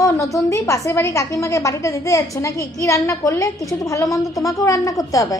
ও নতুন দি, পাশের বাড়ি কাকিমাকে বাড়িটা দিতে যাচ্ছ নাকি? কি রান্না করলে? কিছু তো ভালো মন্দ তোমাকেও রান্না করতে হবে।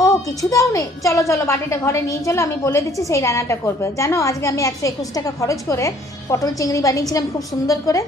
ও কিছু দাও নি? চলো চলো, বাটিটা ঘরে নিয়ে চলো, আমি বলে দিচ্ছি সেই রান্নাটা করবে। জানো আজকে আমি 121 টাকা খরচ করে পটল চিংড়ি বানিয়েছিলাম খুব সুন্দর করে।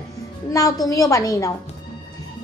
নাও, তুমিও বানিয়ে নাও।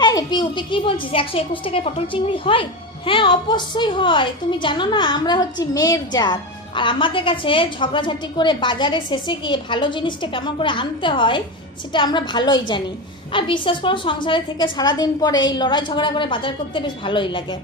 আরে পিউ, তুই কী বলছিস? 121 টাকায় পটল চিংড়ি হয়? হ্যাঁ অবশ্যই হয়। তুমি জানো না, আমরা হচ্ছি মেয়ের জাত, আর আমাদের কাছে ঝগড়াঝাটি করে বাজারে শেষে গিয়ে ভালো জিনিসটা কেমন করে আনতে হয় সেটা আমরা ভালোই জানি। আর বিশ্বাস করো, সংসারে থেকে সারাদিন পরে এই লড়াই ঝগড়া করে বাজার করতে বেশ ভালোই লাগে।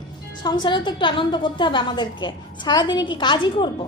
সংসারেও তো একটু আনন্দ করতে হবে আমাদেরকে, সারাদিনে কি কাজই করব।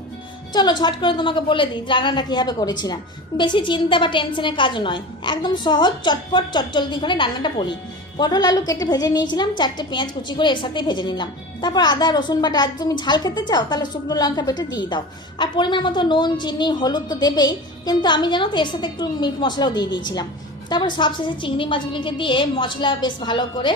চলো ঝট করে তোমাকে বলে দিই রান্নাটা কীভাবে করেছি না। বেশি চিন্তা বা টেনশনের কাজ নয়, একদম সহজ চটপট চটজলদি করে রান্নাটা করি। পটল আলু কেটে ভেজে নিয়েছিলাম, 4টে পেঁয়াজ কুচি করে এর সাথেই ভেজে নিলাম। তারপর আদা রসুন বাটা, আজ তুমি ঝাল খেতে চাও তাহলে শুকনো লঙ্কা বেটে দিয়ে দাও। আর পরিমাণ মতো নুন চিনি হলুদ তো দেবেই, কিন্তু আমি জানো তো এর সাথে একটু মিট মশলাও দিয়ে দিয়েছিলাম। তারপর সব শেষে চিংড়ি মাছগুলিকে দিয়ে মশলা বেশ ভালো করে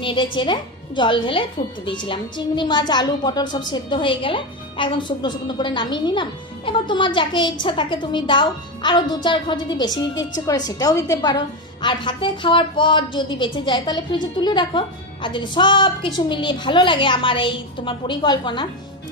নেড়ে চেড়ে জল ঢেলে ফুটতে দিয়েছিলাম। চিংড়ি মাছ আলু পটল সব সেদ্ধ হয়ে গেলে একদম শুকনো শুকনো করে নামিয়ে নিলাম। এবার তোমার যাকে ইচ্ছা তাকে তুমি দাও, আরও 2-4 ঘর যদি বেশি দিতে ইচ্ছে করে সেটাও দিতে পারো। আর ভাতে খাওয়ার পর যদি বেঁচে যায় তাহলে ফ্রিজে তুলে রাখো। আর যদি সব কিছু মিলিয়ে ভালো লাগে আমার এই তোমার পরিকল্পনা,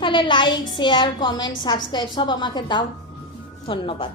তাহলে লাইক শেয়ার কমেন্ট সাবস্ক্রাইব সব আমাকে দাও। ধন্যবাদ।